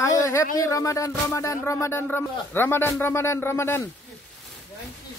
आयो हैप्पी रमजान रमजान रमजान रमजान रमजान रमजान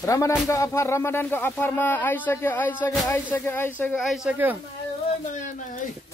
रमजानको अफरमा आइसक्यो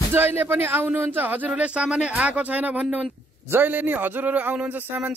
जहिले पनि आउनुहुन्छ हजुरहरूले सामानै आएको छैन भन्नुहुन्छ जहिले नि हजुरहरू आउनुहुन्छ सामान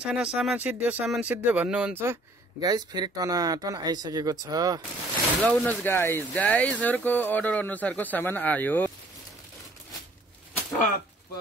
छैन सिद्धियो भन्नुहुन्छ गाइस फेरि टनाटन आइसकेको छ लाउनुहोस् गाइसहरुको अर्डर अनुसारको सामान आयो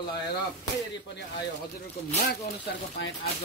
लाएर फेरि पनि आयो हजुरहरूको माग अनुसारको पाएँ आज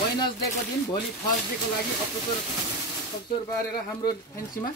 वेडनेसडेको दिन भोलि थर्सडेको लागि अफसर पारेर हाम्रो फेन्सीमा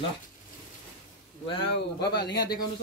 ल वाउ बाबा यहाँ देखाउनु छ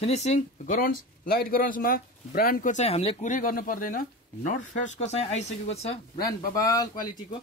फिनिशिङ ग्राउन्ड्स लाइट ग्राउन्ड्समा ब्रान्डको चाहिँ हामीले कुरै गर्नु पर्दैन नर्थ फेसको चाहिँ आइसकेको छ ब्रान्ड बबाल क्वालिटीको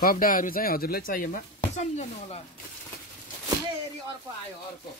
कपडाहरू चाहिँ हजुरलाई चाहिएमा सम्झनु होला फेरि अर्को आएको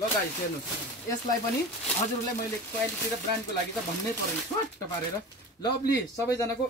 ल गाइस हेर्नुहोस् यसलाई पनि हजुरलाई मैले क्वालिटी र ब्रान्डको लागि त भन्नै पर्यो फट पारेर लभली सबैजनाको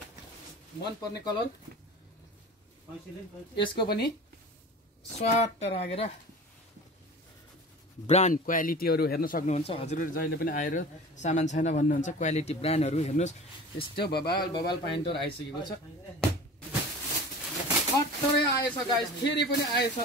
मन पर्ने कलर यसको पनि स्वाट राखेर ब्रान्ड क्वालिटीहरू हेर्न सक्नुहुन्छ हजुरहरू जहिले पनि आएर सामान छैन भन्नुहुन्छ क्वालिटी ब्रान्डहरू हेर्नुहोस् यस्तो बबाल प्यान्टहरू आइसकेको छ कट्टरै आएछ गाइस फेरि पनि आएछ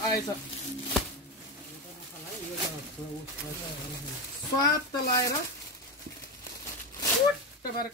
स्वाट लाएर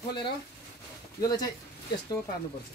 खोलेर यसलाई चाहिँ यस्तो पार्नुपर्छ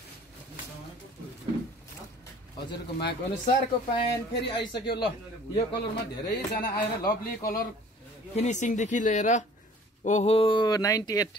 हजुरको माग अनुसारको प्यान्ट फेरि आइसक्यो ल यो कलरमा धेरैजना आएर लभली कलर फिनिसिङदेखि लिएर ओहो 98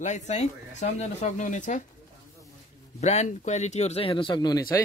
लाई चाहिँ सम्झन सक्नुहुनेछ ब्रान्ड क्वालिटीहरू चाहिँ हेर्न सक्नुहुनेछ है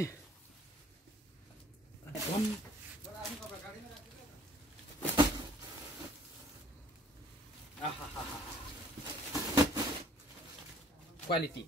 क्वालिटी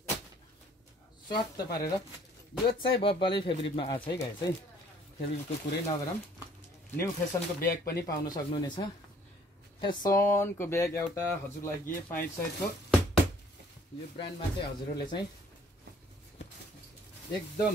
स्वाट पारेर यो चाहिँ बब्बाले फेब्रिकमा आछ है गाइस है फेब्रिकको कुरै नगरौँ न्यू फेसनको ब्याग पनि पाउन सक्नुहुनेछ फेसनको ब्याग एउटा हजुरलाई के 5 साइजको यो ब्रान्डमा चाहिँ हजुरहरूले चाहिँ एकदम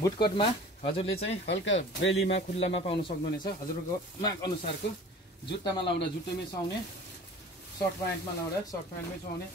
बुटकटमा हजुरले चाहिँ हल्का बेलीमा खुल्लामा पाउन सक्नुहुनेछ हजुरको माग अनुसारको जुत्तामा लाउँदा जुत्तैमै सुहाउने सर्ट प्यान्टमा लाउँदा सर्ट प्यान्टमै सुहाउने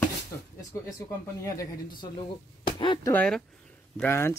यसको कम्पनी यहाँ देखाइदिन्छु सर लोगो लगाएर ब्रान्च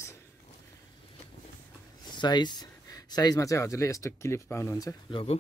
साइजमा चाहिँ हजुरले यस्तो क्लिप पाउनुहुन्छ लोगो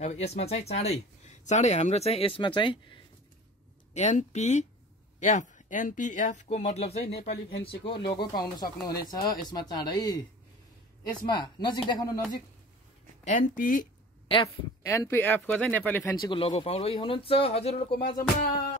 अब यसमा चाहिँ चाँडै हाम्रो चाहिँ यसमा चाहिँ एनपीएफ को मतलब चाहिँ नेपाली फेन्सीको लोगो पाउन सक्नुहुनेछ यसमा चाँडै यसमा नजिक देखाउनु नजिक एनपीएफ को चाहिँ नेपाली फेन्सीको लोगो पाउनु हुनुहुन्छ हजुरहरूको माझमा